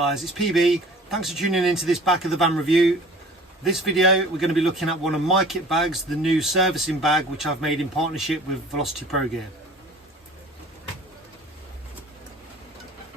guys, it's PB. Thanks for tuning into this back of the van review. This video we're going to be looking at one of my kit bags, the new servicing bag which I've made in partnership with Velocity Progear.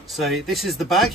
So this is the bag.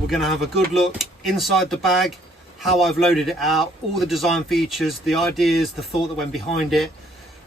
We're going to have a good look inside the bag, how I've loaded it out, all the design features, the ideas, the thought that went behind it,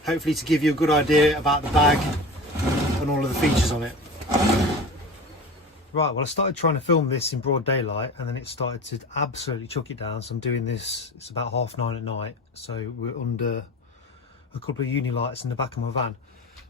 hopefully to give you a good idea about the bag and all of the features on it. Right, well I started trying to film this in broad daylight and then it started to absolutely chuck it down, so I'm doing this, it's about 9:30 at night, so we're under a couple of uni lights in the back of my van.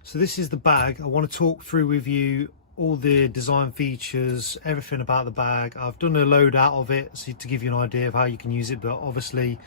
So this is the bag. I want to talk through with you all the design features, everything about the bag. I've done a load out of it so to give you an idea of how you can use it, but obviously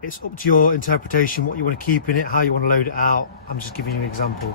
it's up to your interpretation what you want to keep in it, how you want to load it out. I'm just giving you an example.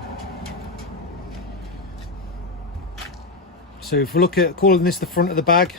So if we look at calling this the front of the bag,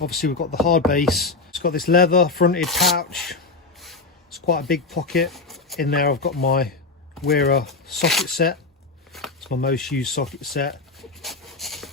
obviously we've got the hard base. It's got this leather fronted pouch. It's quite a big pocket. In there I've got my Wearer socket set. It's my most used socket set.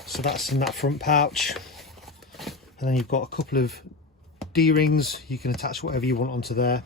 So that's in that front pouch. And then you've got a couple of D-rings. You can attach whatever you want onto there.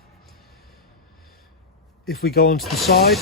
If we go onto the side,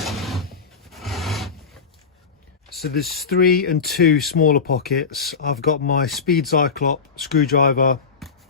so there's 3 and 2 smaller pockets. I've got my Speed Cyclop screwdriver,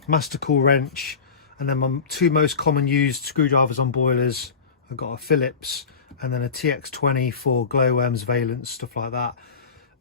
master cool wrench, and then my 2 most common used screwdrivers on boilers. I've got a Phillips and then a TX20 for glowworms, valence, stuff like that,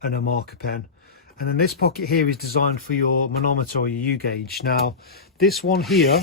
and a marker pen. And then this pocket here is designed for your manometer or your U gauge. Now this one here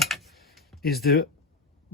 is the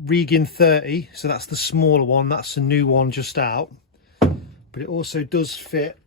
Regan 30, so that's the smaller one, that's the new one just out, but it also does fit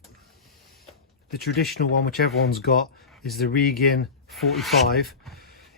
the traditional one which everyone's got, is the Regan 45.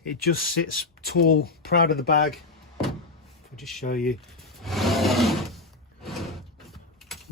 It just sits tall, proud of the bag. I'll just show you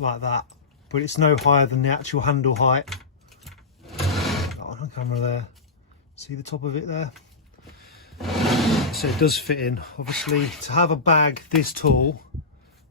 like that, but it's no higher than the actual handle height. Got on camera there, see the top of it there? So it does fit in. Obviously to have a bag this tall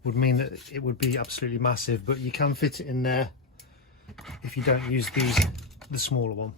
would mean that it would be absolutely massive, but you can fit it in there if you don't use the smaller one.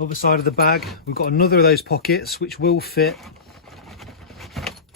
Other side of the bag, we've got another of those pockets which will fit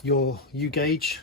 your U gauge.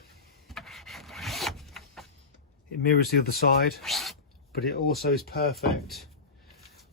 It mirrors the other side, but it also is perfect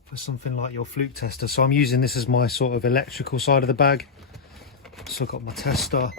for something like your fluke tester. So I'm using this as my sort of electrical side of the bag. So I've got my tester,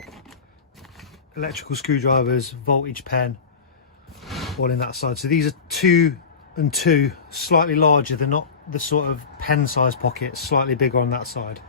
electrical screwdrivers, voltage pen, all in that side. So these are 2 and 2, slightly larger. They're not the sort of pen size pockets, slightly bigger on that side.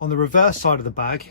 On the reverse side of the bag,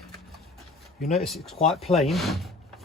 you'll notice it's quite plain.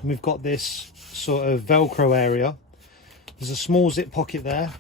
And we've got this sort of Velcro area. There's a small zip pocket there,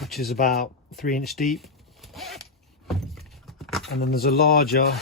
which is about 3 inch deep. And then there's a larger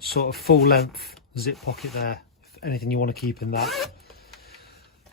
sort of full length zip pocket there, if anything you want to keep in that.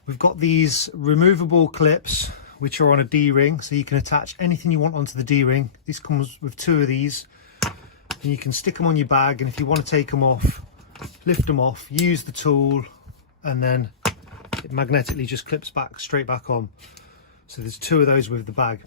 We've got these removable clips which are on a D-ring, so you can attach anything you want onto the D-ring. This comes with 2 of these, and you can stick them on your bag, and if you want to take them off, lift them off, use the tool, and then it magnetically just clips back straight back on. So there's 2 of those with the bag.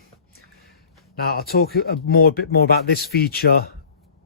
Now I'll talk a bit more about this feature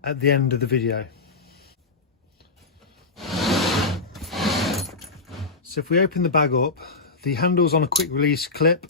at the end of the video. So if we open the bag up, the handle's on a quick release clip.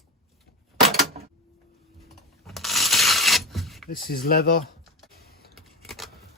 This is leather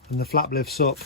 and the flap lifts up.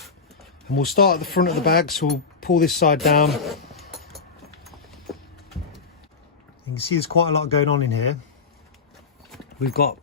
And we'll start at the front of the bag, so we'll pull this side down. You can see there's quite a lot going on in here. We've got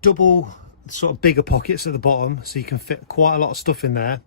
double sort of bigger pockets at the bottom, so you can fit quite a lot of stuff in there.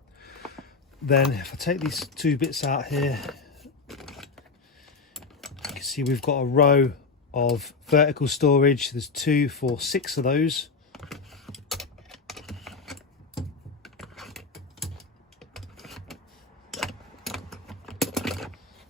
Then if I take these 2 bits out here, you can see we've got a row of vertical storage. There's 2, 4, 6 of those.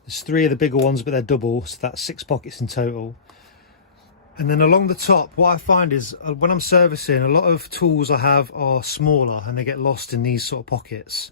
There's 3 of the bigger ones, but they're double, so that's 6 pockets in total. And then along the top, what I find is when I'm servicing, a lot of tools I have are smaller and they get lost in these sort of pockets.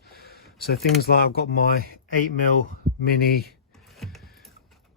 So things like I've got my 8mm mini,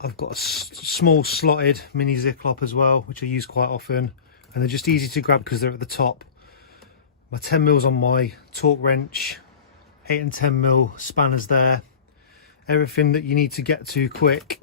I've got a small slotted mini Ziploc as well, which I use quite often, and they're just easy to grab because they're at the top. My 10mm on my torque wrench, 8 and 10mm spanners there. Everything that you need to get to quick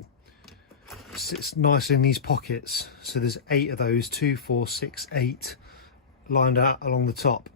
sits nicely in these pockets. So there's 8 of those, 2, 4, 6, 8 lined out along the top.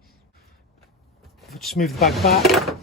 If I just move the bag back,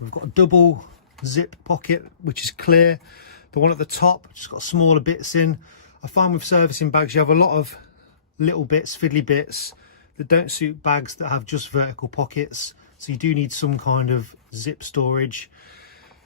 we've got a double zip pocket which is clear. The one at the top just got smaller bits in. I find with servicing bags you have a lot of little bits, fiddly bits that don't suit bags that have just vertical pockets, so you do need some kind of zip storage.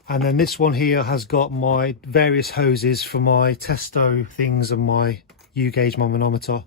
And then this one here has got my various hoses for my testo things and my U-gauge, my manometer.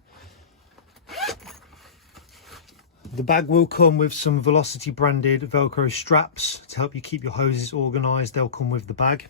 The bag will come with some Velocity branded Velcro straps to help you keep your hoses organised. They'll come with the bag.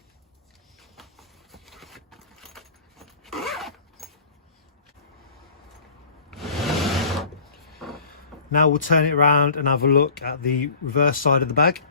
Now we'll turn it around and have a look at the reverse side of the bag.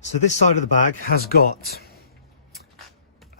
So this side of the bag has got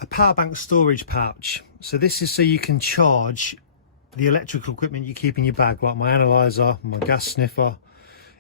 a power bank storage pouch. So this is so you can charge the electrical equipment you keep in your bag, like my analyzer, my gas sniffer.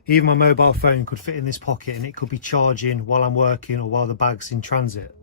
Even my mobile phone could fit in this pocket and it could be charging while I'm working or while the bag's in transit.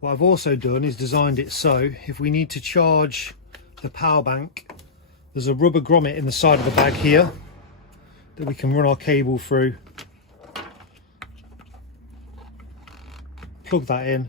What I've also done is designed it so if we need to charge the power bank, there's a rubber grommet in the side of the bag here that we can run our cable through, plug that in,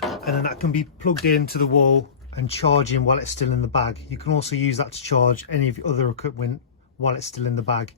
and then that can be plugged into the wall and charging while it's still in the bag. You can also use that to charge any of your other equipment while it's still in the bag.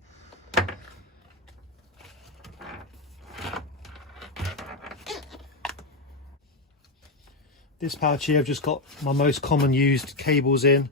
This pouch here, I've just got my most common used cables in.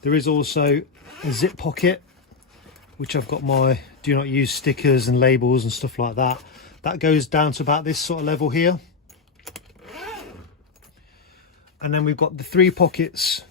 There is also a zip pocket which I've got my do not use stickers and labels and stuff like that. That goes down to about this sort of level here. And then we've got the 3 pockets.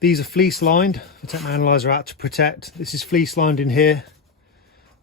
These are fleece lined. I take my analyzer out to protect. This is fleece lined in here.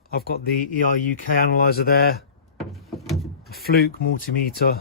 I've got the EIUK analyzer there, a Fluke multimeter,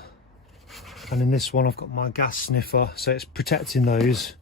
and in this one I've got my gas sniffer, so it's protecting those.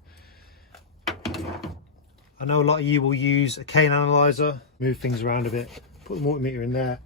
I know a lot of you will use a cane analyzer, move things around a bit, put the multimeter in there,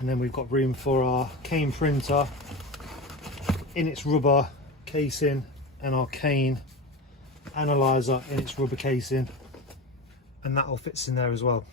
and then we've got room for our cane printer in its rubber casing and our cane analyzer in its rubber casing, and that all fits in there as well.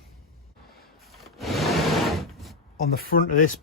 On the front of this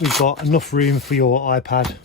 we've got enough room for your iPad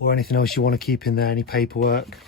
or anything else you want to keep in there, any paperwork.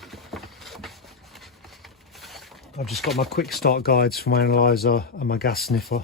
I've just got my quick start guides for my analyzer and my gas sniffer.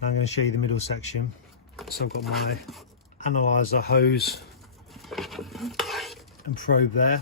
Now I'm going to show you the middle section. So I've got my analyzer hose and probe there.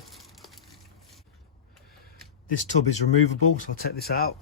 This tub is removable, so I'll take this out.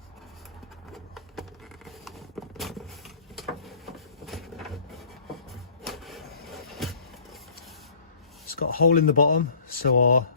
It's got a hole in the bottom so our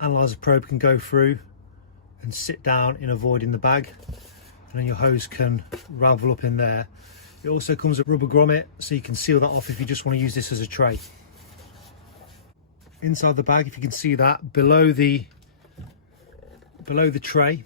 analyzer probe can go through and sit down in a void in the bag, and then your hose can ravel up in there. It also comes with a rubber grommet so you can seal that off if you just want to use this as a tray. Inside the bag, if you can see that, below the tray,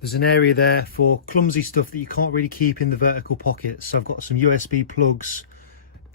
there's an area there for clumsy stuff that you can't really keep in the vertical pockets. So I've got some USB plugs,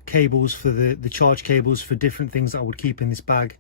cables for the charge cables for different things that I would keep in this bag.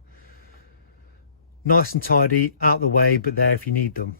Nice and tidy, out the way, but there if you need them.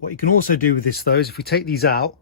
What you can also do with this though is if we take these out,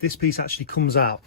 this piece actually comes out.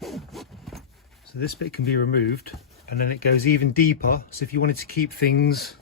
So this bit can be removed, and then it goes even deeper. So if you wanted to keep things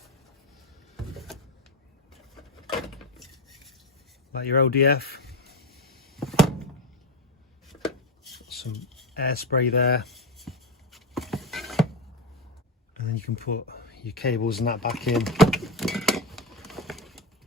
like your LDF, some air spray there, and then you can put your cables and that back in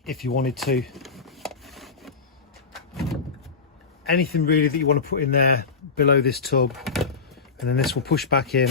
if you wanted to. Anything really that you want to put in there below this tub, and then this will push back in,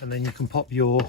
and then you can pop your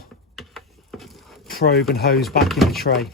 probe and hose back in the tray.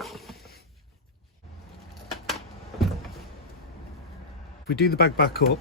If we do the bag back up,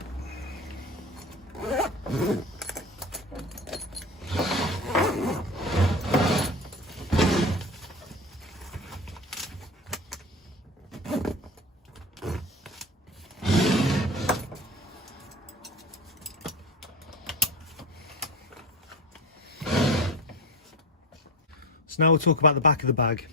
so now we'll talk about the back of the bag.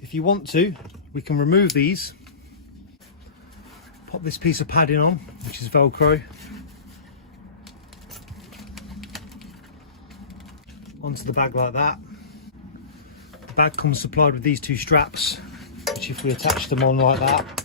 If you want to, we can remove these, pop this piece of padding on, which is Velcro, onto the bag like that. The bag comes supplied with these two straps, which if we attach them on like that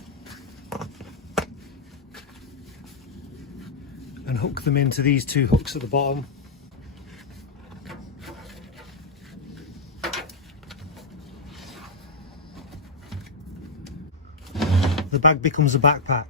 and hook them into these two hooks at the bottom, the bag becomes a backpack.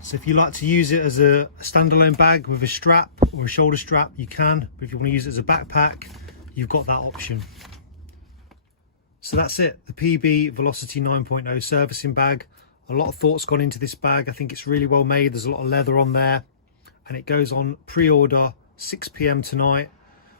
So if you like to use it as a standalone bag with a strap or a shoulder strap, you can, but if you want to use it as a backpack, you've got that option. So that's it, the PB Velocity 9.0 servicing bag. A lot of thought's gone into this bag. I think it's really well made. There's a lot of leather on there, and it goes on pre-order 6 p.m. tonight.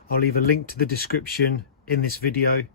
I'll leave a link to the description in this video.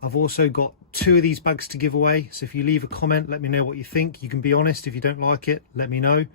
I've also got 2 of these bags to give away, so if you leave a comment, let me know what you think. You can be honest. If you don't like it, let me know.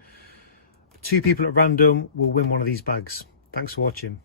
2 people at random will win one of these bags. Thanks for watching.